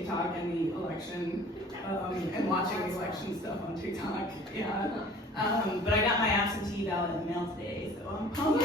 TikTok and the election, and watching the election stuff on TikTok. Yeah. But I got my absentee ballot in the mail today, so I'm pumped.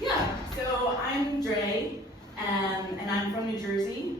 Yeah. So I'm Dre, and I'm from New Jersey.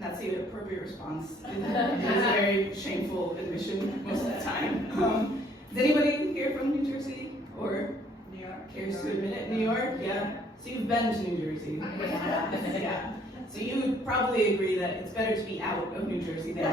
That's the appropriate response. It's a very shameful admission most of the time. Is anybody here from New Jersey or New York. cares to admit it? New York? Yeah. So you've been to New Jersey. Yeah. So you would probably agree that it's better to be out of New Jersey than in.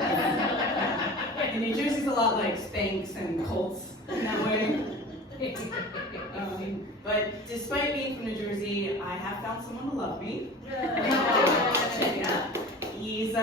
And New Jersey's a lot like Spanx and Colts in that way. But despite being from New Jersey, I have found someone to love me. Yeah. He's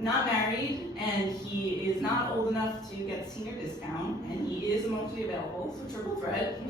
not married, and he is not old enough to get senior discount, and he is emotionally available, so triple threat.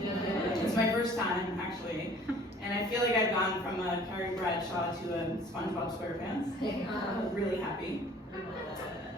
It's my first time, actually. And I feel like I've gone from a Carrie Bradshaw to a SpongeBob SquarePants. I'm really happy.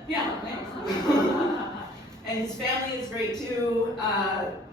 Yeah, thanks. And his family is great too.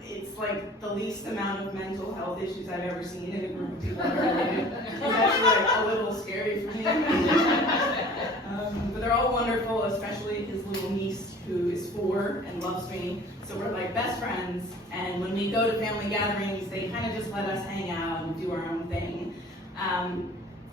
It's like the least amount of mental health issues I've ever seen in a group of people I've related. It's actually like a little scary for me. But they're all wonderful, especially his little niece who is 4 and loves me. So we're like best friends. And when we go to family gatherings, they kind of just let us hang out and do our own thing.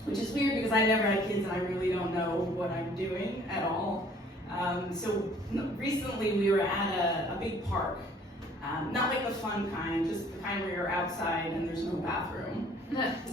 Which is weird because I never had kids and I really don't know what I'm doing at all. So recently we were at a big park, not like the fun kind, just the kind where you're outside and there's no bathroom.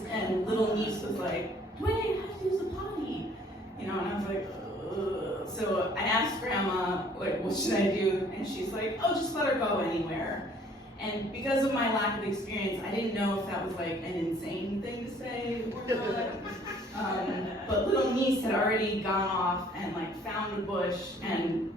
And little niece was like, "Wait, how to use the potty?" You know, and I was like, ugh. So I asked Grandma, like, what should I do? And she's like, "Oh, just let her go anywhere." And because of my lack of experience, I didn't know if that was like an insane thing to say or not. But little niece had already gone off and like found a bush and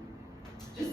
just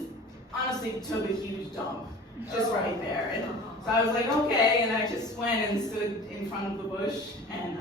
honestly took a huge dump just right there. And so I was like, okay, and I just went and stood in front of the bush, and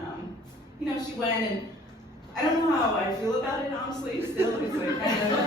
you know, she went, and I don't know how I feel about it honestly. Still, it's like kind of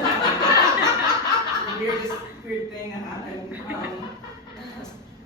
the weird thing that happened.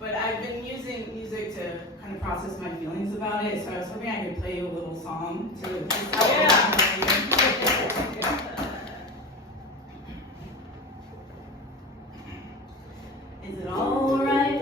But I've been using music to kind of process my feelings about it, so I was hoping I could play you a little song to Is it alright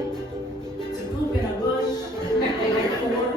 to poop in a bush when you're 4?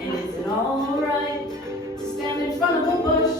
And is it alright to stand in front of a bush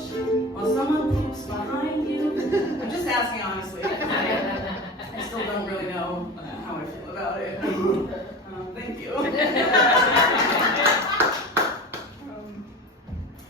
while someone poops behind you? I'm just asking honestly. I still don't really know how I feel about it. Thank you.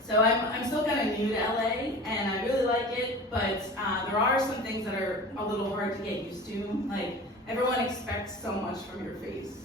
So I'm still kind of new to LA, and I really like it, but there are some things that are a little hard to get used to. Like, everyone expects so much from your face.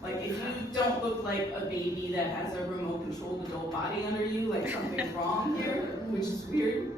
Like, if you don't look like a baby that has a remote-controlled adult body under you, like something's wrong here, which is weird.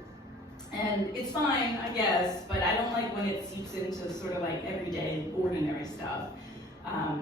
And it's fine, I guess, but I don't like when it seeps into sort of like everyday, ordinary stuff.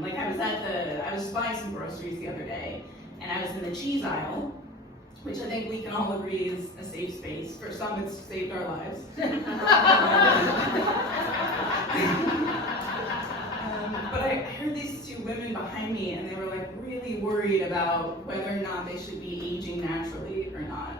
Like I was buying some groceries the other day, and I was in the cheese aisle, which I think we can all agree is a safe space. For some, it's saved our lives. But I heard these 2 women behind me, and they were like really worried about whether or not they should be aging naturally or not.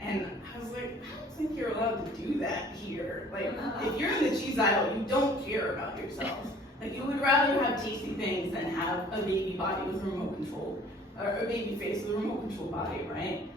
And I was like, I don't think you're allowed to do that here. Like, if you're in the cheese aisle, you don't care about yourself. Like, you would rather have tasty things than have a baby body with a remote control, or a baby face with a remote control body, right?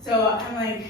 So I'm like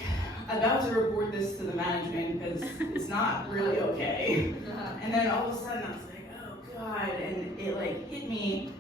about to report this to the management because it's not really okay. And then all of a sudden I was like, oh God, and it like hit me,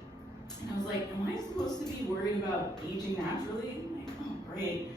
and I was like, am I supposed to be worried about aging naturally? I'm like, oh great.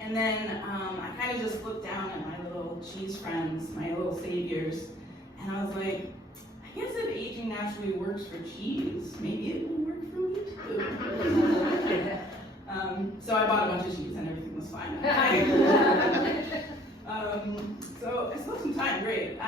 And then I kind of just looked down at my little cheese friends, my little saviors, and I was like, I guess if aging naturally works for cheese, maybe it will work for me too. So I bought a bunch of cheese and everything was fine. So I still have some time, great.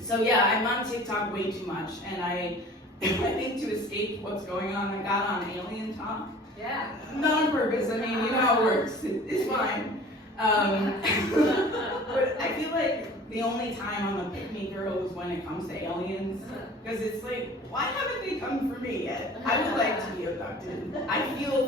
So yeah, I'm on TikTok way too much, and I think to escape what's going on, I got on Alien Talk. Yeah. Not on purpose, I mean, you know how it works, it's fine. But I feel like the only time I'm a pick-me girl is when it comes to aliens, because it's like, why haven't they come for me yet? I would like to be a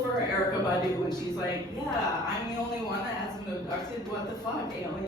for Erykah Badu when she's like, yeah, I'm the only one that hasn't been abducted. What the fuck, alien?